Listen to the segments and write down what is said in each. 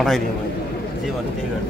अठाइदिएँ मैले जे भने त्यही गरेँ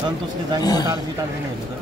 सन्तोषले जाने टाल्दिने हेर्नु त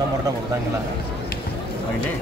नम्बर त भुक्तान ला अहिले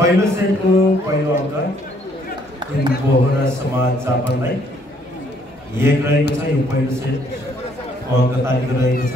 पहिलो सेटको पहिलो अङ्क टिम बोहरा समाज जापानलाई 1 रहेको छ। यो पहिलो सेटको अङ्क तालिका रहेको छ।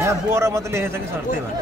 यहाँ बोरा मात्रै लेखेछ कि सर त्यही भएर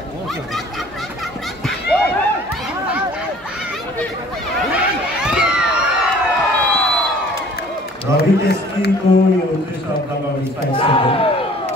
रवि तेस्कीको यो उत्कृष्ट अङ्क स्पाइक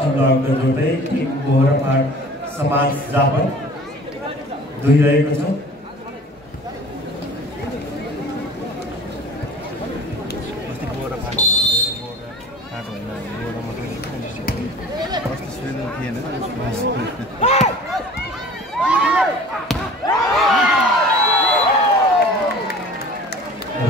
अङ्क जोड्दै टिम बोहरा फाट समाज जापान 2 रहेको छ।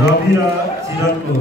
रवि र चिरनको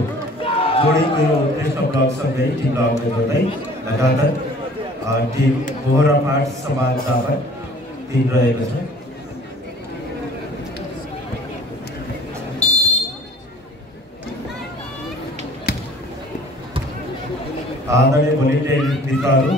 जोडीको यो उत्कृष्ट ब्लकसँगै टिम अङ्क जोड्दै लगातार टिम बोहरा फाट समाज जापान 3 रहेको छ। आदरणीय भोलिन्टियर मित्रहरू,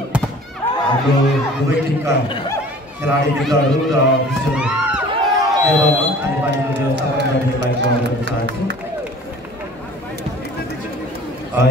हाम्रो दुवै टिमका खेलाडी मित्रहरू र विश्व टेबलमा खानेपानीको व्यवस्थापन गर्नेलाई अनुरोध गर्न चाहन्छु।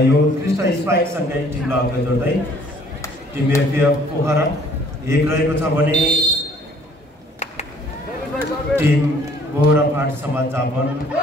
यो उत्कृष्ट स्पाइकसँगै टिमलाई अघि जोड्दै टिम एफएफ पोखरा 1 रहेको छ भने टिम बोहरा फाट समाज जापान 3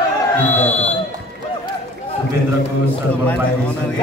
रहेको छ। सुपेन्द्रको सर्भर बाहिरसँगै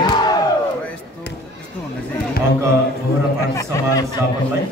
अङ्क बोहरा फाट समाज जापानलाई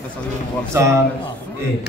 4-1।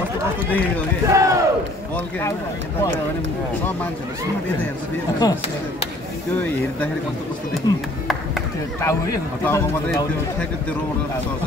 कस्तो देखेको के बल के सब मान्छेहरूले सुटिँदै हेर्छ त्यो हेर्दाखेरि कस्तो देखिन्छ टाउको मात्रै ठ्याक्कै त्यो रोडमा सर्छ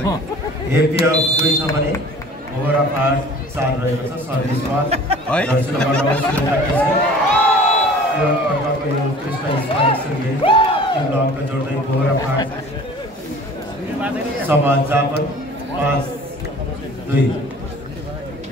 एपीएफ 2 छ भने बोहरा फाट 4 रहेको छ। सर्भिसमा यो उत्कृष्ट स्पाइकसँगै टिमलाई अङ्क जोड्दै बोहरा फाट समाज जापान 5-2।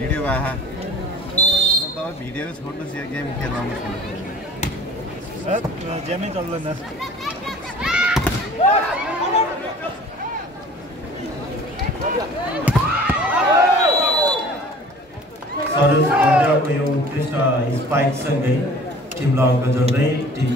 भिडियो आहा तपाईँ भिडियो छोड्नुहोस् या गेम खेलाउनुहोस् गेमै चल्दैन। सरोज भद्रको यो उत्कृष्ट स्पाइकसँगै टिमलाई अङ्क जोड्दै टिम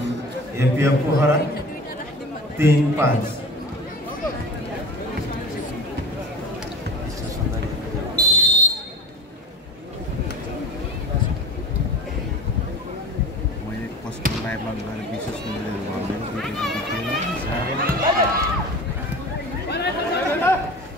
एपीएफ पोखरा 3-5।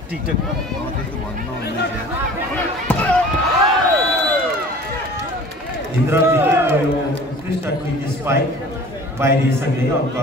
टिकटक त्यस्तो भन्नु हुँदैछ इन्द्र विकेटको यो उत्कृष्ट क्विक स्पाइक बाहिरसँगै अङ्क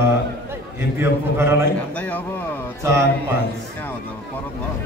एपीएफ पोखरालाई 4-5। कहाँ हो त परत भयो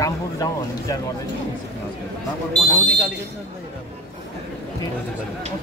रामपुर जाउँ भन्ने विचार गर्दैछु।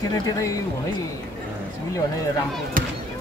त्यतै हुनै मिल्यो भने रामपुर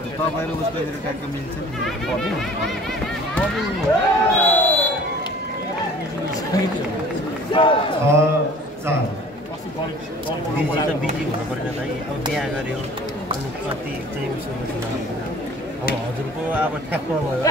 तपाईँहरू उसको ट्याक्क मिल्छ नि बिजी हुनु परेन दाइ। अब बिहा गऱ्यो अनि कति चाहिँ उसो अब हजुरको अब ठ्याक्क भयो।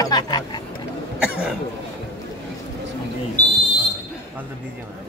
अब अहिले त बिजी हुनु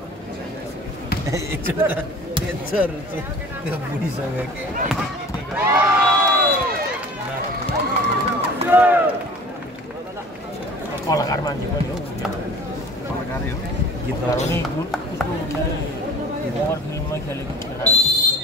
एकचोटि त टेन्सर त्यो बुढीसँग कलाकार मान्छे पनि हो कलाकारै हो गीत तर पनि उसको ओभर फिल्ममै खेलेको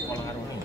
कलाकार पनि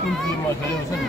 कुन फिल्ममा खेलेको छ नि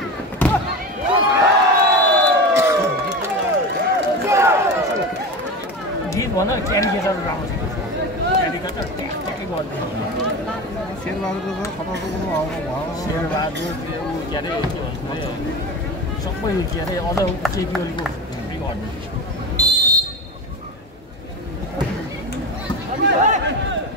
गीत भन क्यारिकेचर राम्रो छ क्यारिकेचर ट्याक्कै गर्दैन शेरबहादुर त खतरनाक आउनु भयो शेरबहादुर त्यो के अरे के भन्छ सबै के अरे अझ चेकिओलीको गर्नु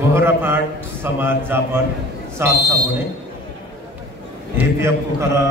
बोहरापाट समाज जापान 7 छ भने एपिएफ पोखरा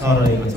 6 रहेको छ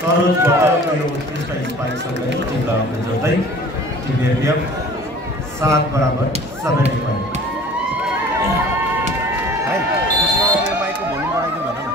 सरोज भट्टराईको यो उत्कृष्ट स्पाइकसँगै टिम लगाउने जोड्दै टिम एपिएफ 7 बराबर 70 पॉइन्ट है त्यसमा माइकको भोल्युम बढाइदिउँ भन न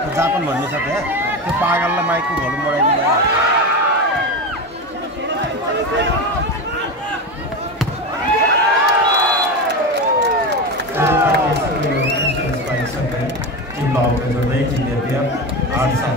त्यो जापान भन्नु छ त्यहाँ त्यो पागललाई माइकको भोल्युम बढाइदिनु टिम लगाउने जोड्दै टिम एपिएफ 8 साल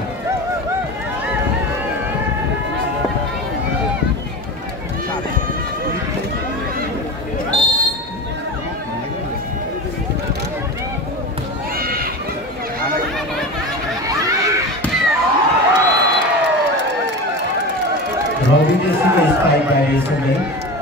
रविदेशीको स्पाइक बाहिरसँगै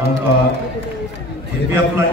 अङ्क एपिएफलाई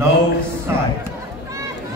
9-7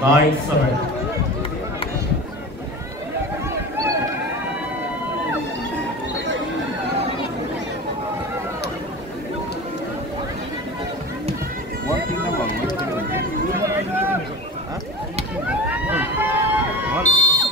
9-7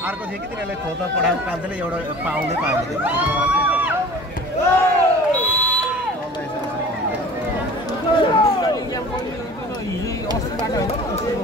अर्को थियो कि तिनीहरूलाई खोज्दा पढाएको कान्छेले एउटा पाउँदै पाएन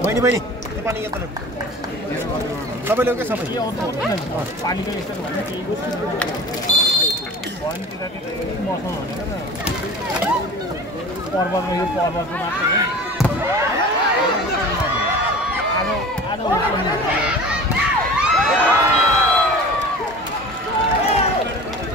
बहिनी बहिनी त्यो पानी यता सबैले के सबै पानीको यस्तो भने केही भनितिर मौसम भनेर न पर्वतमा यो पर्वतको मात्र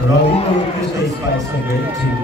रविको उत्कृष्ट स्पाइकसँगै टिम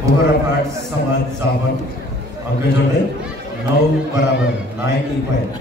बोहरापाट समाज जापान अङ्क जोड्दै 9 बराबर 9 पॉइन्ट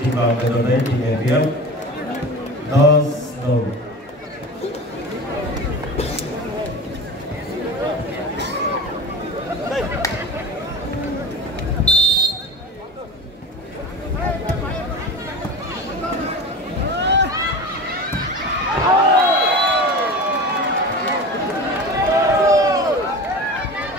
टिम लगाउने जोड्दै टिम एपिएफ 10-9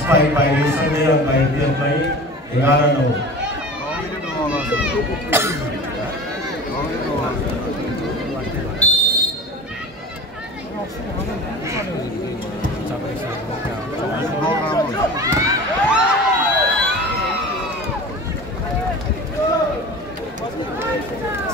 स्पाइक बाहिरसँगै अङ्क एपिएफलाई 11-9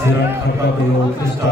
जिरण खड्काको यो उत्कृष्ट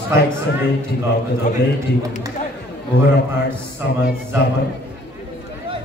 स्पाइकसँगै टिम लगाउने जोड्दै टिम बोहरापाट समाज Japan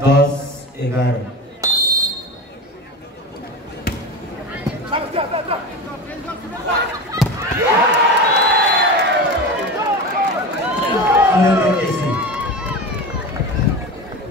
10-11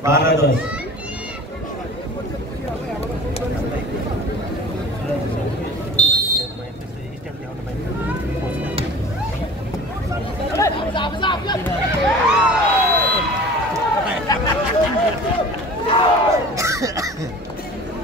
12-10 Hãy subscribe cho kênh Ghiền Mì Gõ để không bỏ lỡ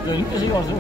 जहिले त्यसै गर्छु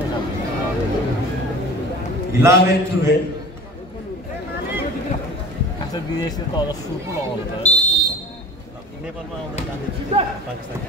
11-12 खास विदेशले त अझ सुर पो लगाउनु त नेपालमा आउँदै जाँदै पाकिस्तान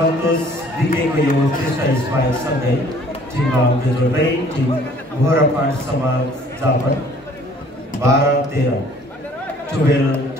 Santos बिकेको यो फ्रिस्टाइल स्पाइक सँगै टिममा जोड्दै टिम घोरापाट समाज जापान 12-13 12-13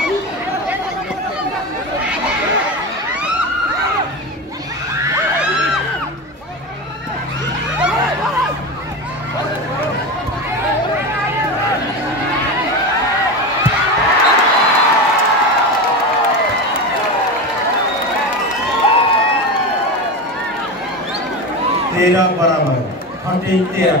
13 बराबर 13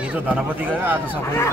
हिजो धनपति गयो आज सफल गयो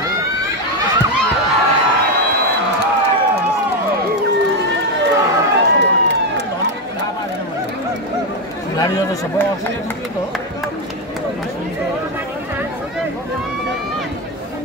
खेलाडीहरू त सबै अस्ट्रेलिया थुक्यो त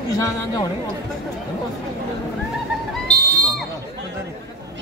किसान जान्छ भनेको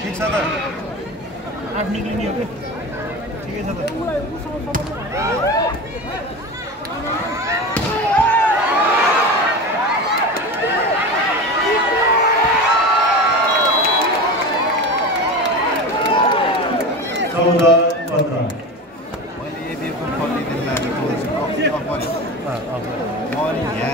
ठिक छ त आठ निक्लिने हो कि ठिकै छ त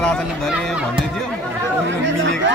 राजाले धरे भन्दै थियो मिलेको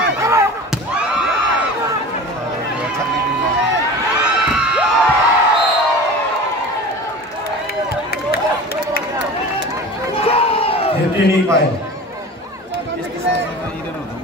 यस्तो संस्थामा इडर हुँदा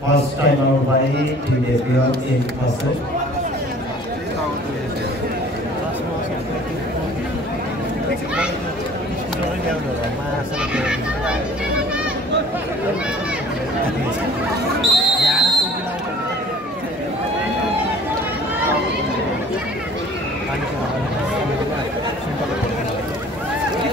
First time out by Team Napier in person.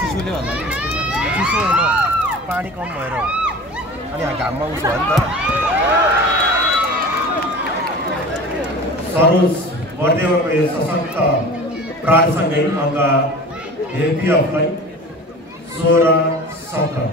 चिसोले भन्दा चिसो होइन पानी कम भएर हो अनि घाममा उस भयो नि त सरोज बर्देवको यो सशक्त प्राणसँगै अङ्क एपिएफलाई 16-17।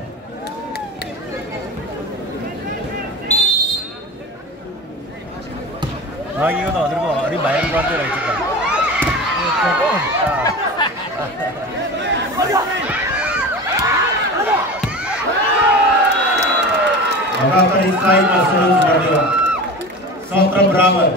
अघि यो त हजुरको हरि भाइले गर्दै रहेछ त लगातार स्ट्राइकमा सरोज बर्देवा 17 बराबर।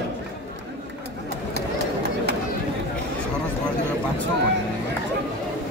सरस बर्देवा 500 भने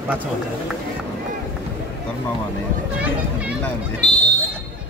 500 हुन्छ तर नभने बिल्ला हुन्छ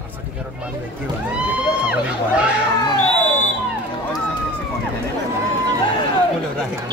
68 करोड मालिक के भन्ने सबैले भयो कसले राखेको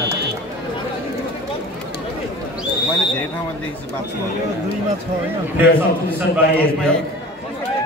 मैले धेरै ठाउँमा देखेछु 500 दुईमा छ हैन player substitution by APF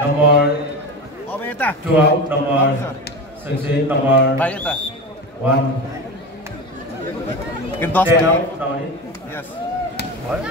number अब यता 12 नम्बर 16 नम्बर भाइ यता 1 के 10 10 आउट नम्बर यस भयो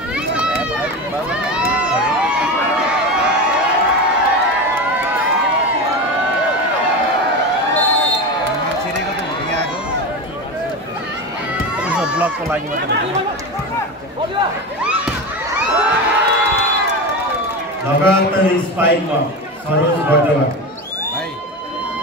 छिरेको त भुटिङ आएको ब्लकको लागि मात्रै लगातार स्पाइकमा सरोज बर्देवा भाइ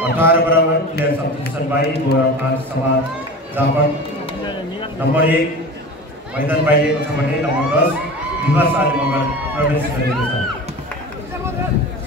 18 बराबर। प्लेयर सब्स्टिट्युसन बाइ गोरा समाज जापान नम्बर 1 मैदान बाहिरिएको छ भने नम्बर 10 विकास आले मगर प्रवेश गरेको छ।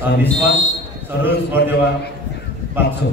सर्भिसमा सरोज बर्देवा 500।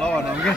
ल भनौँ के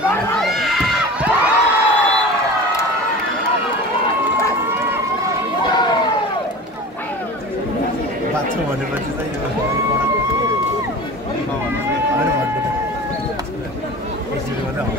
बाछो भनेपछि चाहिँ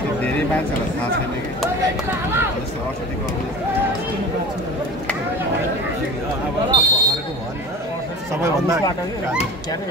यो धेरै मान्छेहरूलाई थाहा छैन कि जस्तो 68 करोड अब भर्खरको भयो नि सबैभन्दा के अरे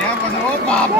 यहाँ बसेर ओ बाप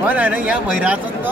होइन होइन यहाँ भइरहेछ नि त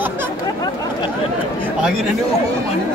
अघि नै ओहो भनेर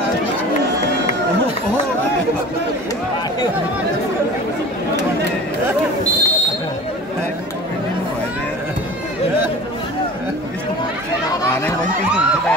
हानेको पछि त्यस्तो हुन्छ त है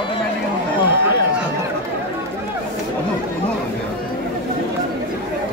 अटोमेटिक हुन्छ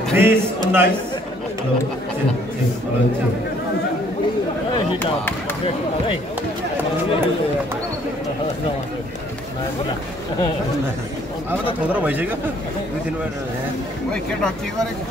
20-19। हेलो हेलो अब त थोत्रो भइसक्यो 2-3 मिनट ओइ केटा के गरेको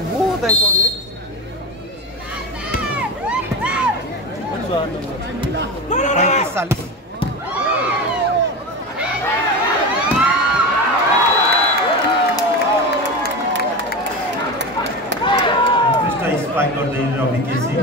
उँभो दाइ 35-40 स्पाइक गर्दै रवि केसी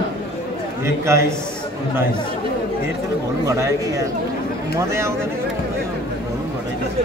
21-19। फेरि त्यसले भोल्युम घटायो कि यहाँ मजै आउँदैन भोल्युम घटाइदिन्छ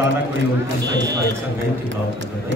राणाको यो स्पाइकसँगै टिम आउट गर्दै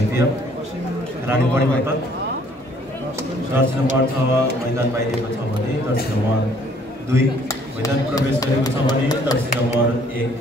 एपिएफ रानी परिवर्तन। जर्सी नम्बर 6 मैदान बाहिरिएको छ भने जर्सी नम्बर 2 मैदान प्रवेश गरेको छ भने जर्सी नम्बर 1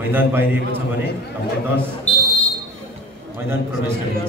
मैदान बाहिरिएको छ भने नम्बर 10 मैदान प्रवेश गरेको छ।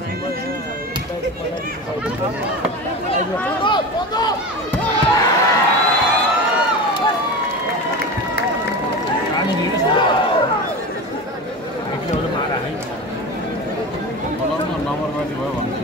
नम्बरमाथि भयो भन्छु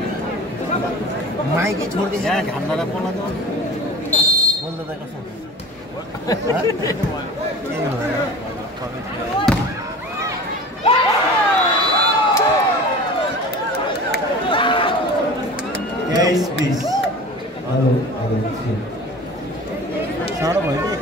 माइकै छोडिदिन्छ यहाँ घामलाई बोलाउँछ बोल्दा त कसो हुन्छ 20 हेलो साह्रो भयो कि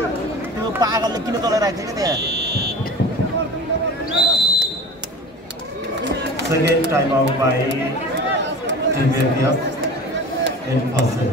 त्यो पागलले किन चलाइरहेको छ कि त्यहाँ Second time out by Team India in first set.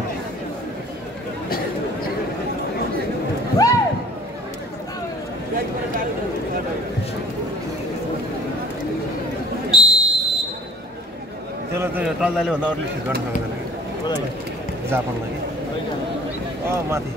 त्यसलाई त टल्दाले भन्दा अरूले ठिक गर्न सक्दैन कि जापानलाई कि माथि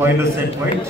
पहिलो सेट पोइन्ट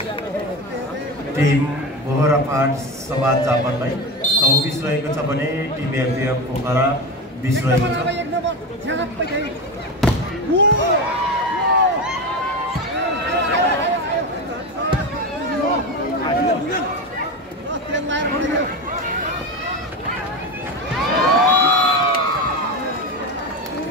टिम बोहराफाट समाज जापानलाई 24 रहेको छ भने टिम एफएफ पोखरा 20 रहेको छ।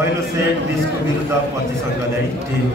पहिलो सेट 20 को विरुद्ध 25 अङ्क ल्याई टिम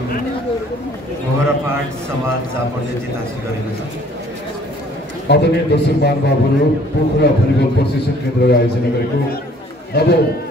बोहराफाट समाज जापानले जित हासिल गरेको छ। आदरणीय दर्शक महानुभावहरू, पोखरा भलिबल प्रशिक्षण केन्द्रले आयोजना गरेको नव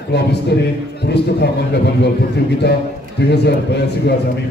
क्लब स्तरीय पुरुष तथा महिला भलिबल प्रतियोगिता 2082 को आज हामी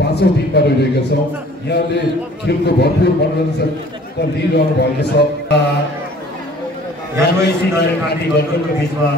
5औं दिनमा रहिरहेका छौँ। यहाँले खेलको भरपूर मनोरञ्जन लिइरहनु भएको छ। यानवैसी नरेन पार्टी गलकुटको बिचमा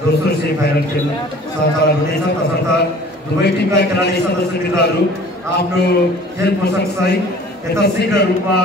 दोस्रो सेमिफाइनल खेल सञ्चालन हुनेछ। तसर्थ दुवै टिमका खेलाडी सदस्यवृन्दहरू आफ्नो खेल पोसाकसहित यथाशीघ्र रूपमा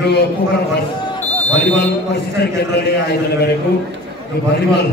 यो पोखरा भलिबल प्रशिक्षण केन्द्रले आयोजना गरेको यो भलिबल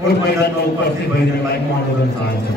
कोर्ट मैदानमा उपस्थित भइरहेकोलाई म अनुरोध गर्न चाहन्छु।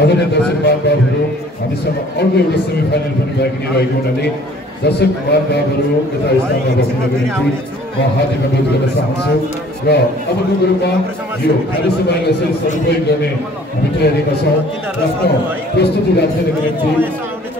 आदरणीय दर्शक महानुभावहरू, हामीसँग अर्को एउटा सेमिफाइनल पनि बाँकी नै रहेको हुनाले दर्शक महानुभावहरू यथा स्थानमा बस्नको निम्ति म हार्दिक अनुरोध गर्न चाहन्छु र अबको क्रममा यो खाली समयलाई चाहिँ सदुपयोग गर्ने हामी तयारीमा छौँ। आफ्नो प्रस्तुति राख्नको निम्ति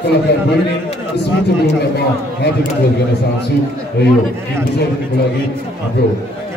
कलाकार बहिनी स्मृति गुरुङलाई म हार्दिक अनुरोध गर्न चाहन्छु र यो गीत विजय दिनको लागि हाम्रो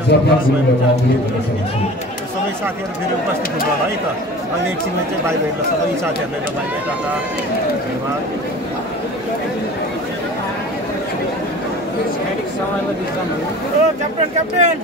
जापान गुरुङलाई म अनुरोध गर्न चाहन्छु। सबै साथीहरू फेरि उपस्थित हुनुभयो है त। अहिले एकछिनमा चाहिँ बाई बाई सबै साथीहरूलाई बाई बाई टाटा धन्यवाद। Captain captain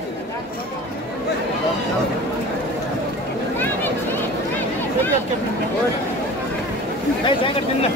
Hey, jangan pindah.